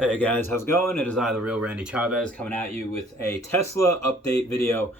Hey guys, how's it going? It is I, the real Randy Chavez, coming at you with a Tesla update video.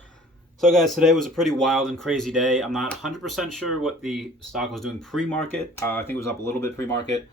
So guys, today was a pretty wild and crazy day. I'm not 100% sure what the stock was doing pre-market. I think it was up a little bit pre-market.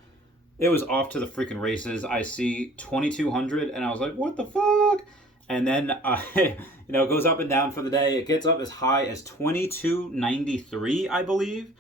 It was off to the freaking races. I see 2200 and I was like, what the fuck? And then, it goes up and down for the day. It gets up as high as 2293, I believe.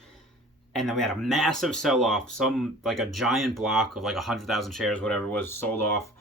And then we had a massive sell-off, like a giant block of like 100,000 shares, whatever was sold off.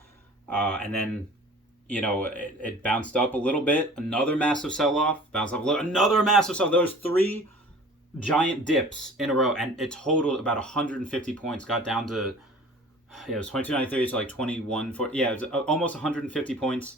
And then, it bounced up a little bit. Another massive sell-off, bounced up a little, another massive sell. There was three giant dips in a row, and it totaled about 150 points. Got down to, it was 22.93 to like 21.4. Yeah, it was almost 150 points,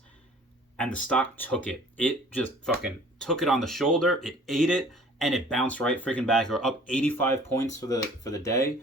and the stock took it. It just fucking took it on the shoulder. It ate it, and it bounced right freaking back. We're up 85 points for the day.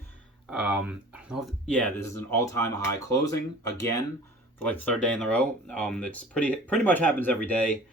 I don't know. This is an all-time high closing again for like the third day in a row. It's pretty much happens every day.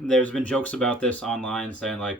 There's been jokes about this online saying like,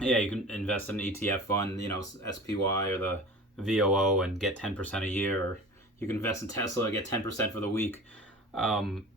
yeah, you can invest in an ETF fund, SPY or the VOO and get 10% a year, or you can invest in Tesla and get 10% for the week.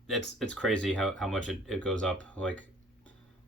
It's crazy how much it goes up. Like,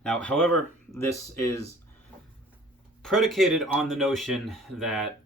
now, however, this is predicated on the notion that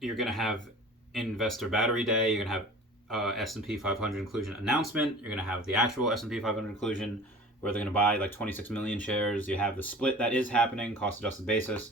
you're going to have Investor Battery Day, you're going to have S&P 500 inclusion announcement, you're going to have the actual S&P 500 inclusion where they're going to buy like 26 million shares. You have the split that is happening, cost-adjusted basis,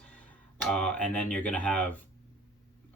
and then you're going to have,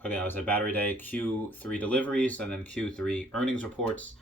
I said Battery Day, Q3 deliveries, and then Q3 earnings reports.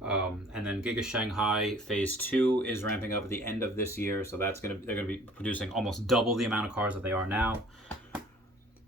And then Giga Shanghai Phase 2 is ramping up at the end of this year, so they're going to be producing almost double the amount of cars that they are now.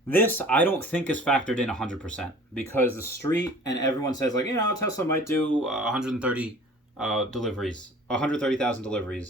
This, I don't think, is factored in 100%, because the street and everyone says, like, Tesla might do 130,000 deliveries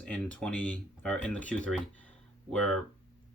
in the Q3, where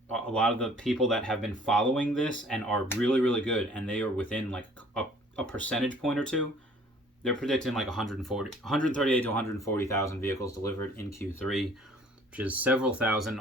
a lot of the people that have been following this and are really, really good, and they are within like a percentage point or two, they're predicting like 138 to 140,000 vehicles delivered in Q3, which is several thousand,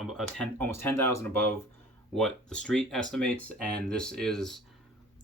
almost 10,000 above what the street estimates. And this is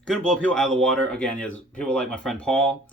going to blow people out of the water. Again, there's people like my friend Paul,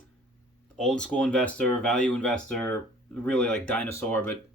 old school investor, value investor, really like dinosaur. But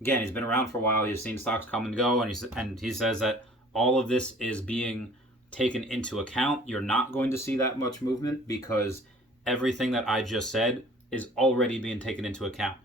again, he's been around for a while. He's seen stocks come and go. And he says that all of this is being taken into account. You're not going to see that much movement because everything that I just said is already being taken into account.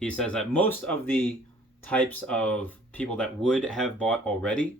He says that most of the types of people that would have bought already,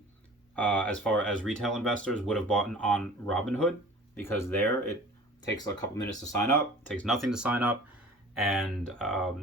as far as retail investors, would have bought on Robinhood, because there it takes a couple minutes to sign up, takes nothing to sign up, and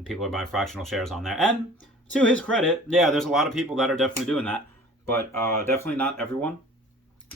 people are buying fractional shares on there. And to his credit, yeah, there's a lot of people that are definitely doing that, but definitely not everyone.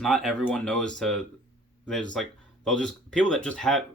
Not everyone knows to. There's like, people that just have,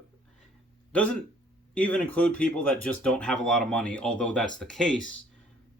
doesn't even include people that just don't have a lot of money, although that's the case.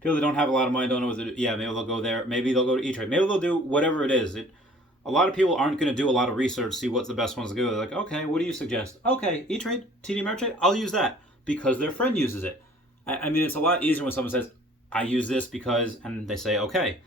People that don't have a lot of money don't know what to do. Yeah, maybe they'll go there. Maybe they'll go to E-Trade. Maybe they'll do whatever it is. A lot of people aren't going to do a lot of research, see what's the best ones to go. They're like, okay, what do you suggest? Okay, E-Trade, TD Ameritrade, I'll use that because their friend uses it. I mean, it's a lot easier when someone says, I use this because, and they say, okay.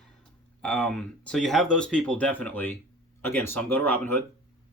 So you have those people definitely. Again, some go to Robinhood,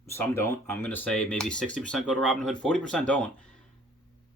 some don't. I'm going to say maybe 60% go to Robinhood, 40% don't.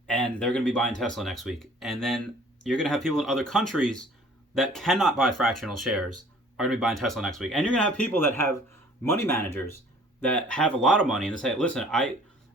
And they're going to be buying Tesla next week. And then you're going to have people in other countries that cannot buy fractional shares are going to be buying Tesla next week. And you're going to have people that have money managers that have a lot of money, and they say, listen,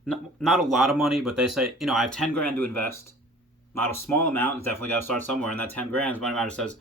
not a lot of money, but they say, I have 10 grand to invest. Not a small amount. It's definitely got to start somewhere. And that 10 grand, money manager says,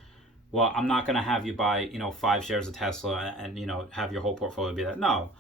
well, I'm not going to have you buy, 5 shares of Tesla and, have your whole portfolio be that. No.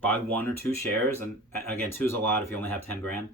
Buy 1 or 2 shares, and again, 2 is a lot if you only have 10 grand.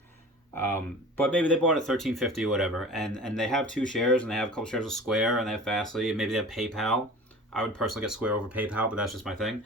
But maybe they bought at $13.50 or whatever, and they have 2 shares, and they have a couple shares of Square, and they have Fastly, and maybe they have PayPal. I would personally get Square over PayPal, but that's just my thing.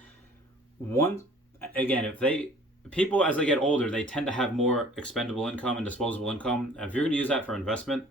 Again, people as they get older, they tend to have more expendable income and disposable income. If you're going to use that for investment,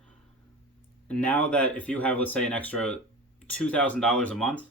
now that if you have, let's say, an extra $2,000 a month,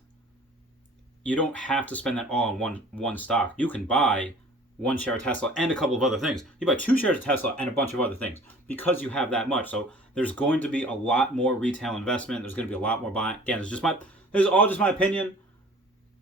you don't have to spend that all on one stock. You can buy 1 share of Tesla and a couple of other things. You buy 2 shares of Tesla and a bunch of other things because you have that much. So there's going to be a lot more retail investment. There's going to be a lot more buying. Again, this is all just my opinion.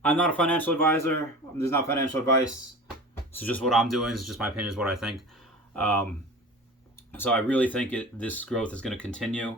I'm not a financial advisor. There's not financial advice. This is just what I'm doing. It's just my opinion, is what I think. So I really think this growth is going to continue.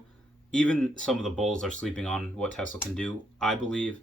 Even some of the bulls are sleeping on what Tesla can do, I believe.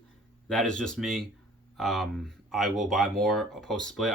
That is just me. I will buy more post split.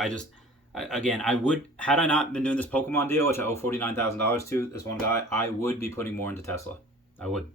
Again, I would, had I not been doing this Pokemon deal, which I owe $49,000 to this one guy, I would be putting more into Tesla. I would.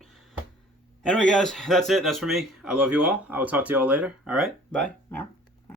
Anyway, guys, that's it. That's for me. I love you all. I will talk to you all later. All right? Bye.